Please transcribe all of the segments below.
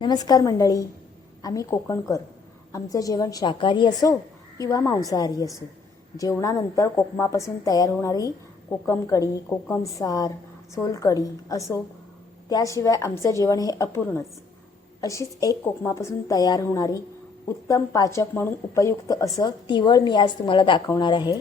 नमस्कार मंडळी, आम्ही कोकणकर. आमचं जेवण शाकाहारी असो किंवा मांसाहारी असो, जेवणानंतर कोकमापासून तयार होणारी कोकम कढी, कोकम सार, सोलकढी असो, त्याशिवाय आमचं जेवण हे अपूर्णच. अशीच एक कोकमापासून तयार होणारी उत्तम पाचक म्हणून उपयुक्त असं तिवळ मी आज तुम्हाला दाखवणार आहे.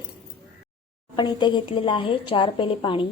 आपण इथे घेतलेलं आहे 4 पेले पाणी.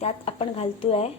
त्यात आपण घालतो आहे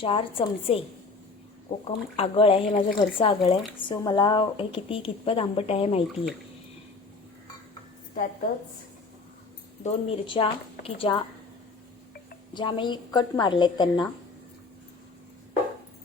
4 चमचे कोकम आगळ आहे. हे माझं घरचं आगळ आहे, सो मला हे कितपत आंबट आहे माहिती आहे. त्यातच 2 मिरच्या की ज्या मी कट मारलेत त्यांना,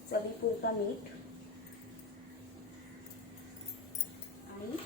चवीपुरता मीठ आणि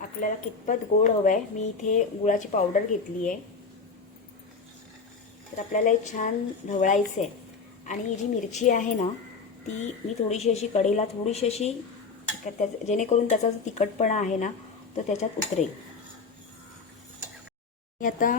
आपल्याला कितपत गोड हवं आहे, मी इथे गुळाची पावडर घेतली आहे. तर आपल्याला हे छान ढवळायचं आहे. आणि ही जी मिरची आहे ना, ती मी थोडीशी अशी कढईला थोडीशी अशी जेणेकरून त्याचा जो तिखटपणा आहे ना तो त्याच्यात उतरेल. मी आता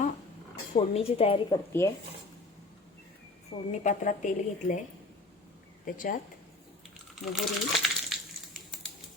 फोडणीची तयारी करते आहे. फोडणी पात्रात तेल घेतलं आहे, त्याच्यात मोहरी,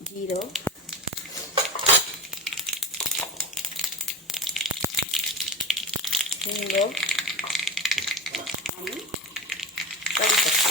जिरं, हिंग आणि कढीपत्ता.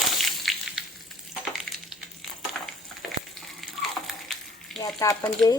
हे आता आपण जे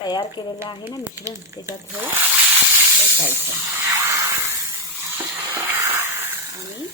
तयार केलेलं आहे ना मिश्रण, त्याच्यात हे ओतायचं आणि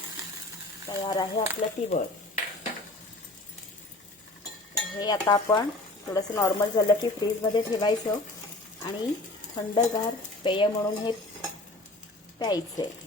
तयार आहे आपलं तिवळ. हे आता आपण थोडंसं नॉर्मल झालं की फ्रीजमध्ये ठेवायचं आणि थंडगार पेय म्हणून हे प्यायचं आहे.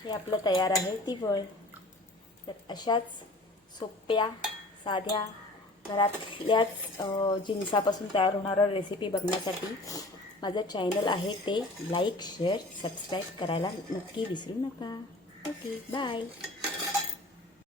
हे आपलं तयार आहे तिवळ. तर अशाच सोप्या साध्या घरातल्याच जिन्सापासून तयार होणाऱ्या रेसिपी बघण्यासाठी माझं चॅनल आहे ते लाईक, शेअर, सबस्क्राईब करायला नक्की विसरू नका. Okay, bye.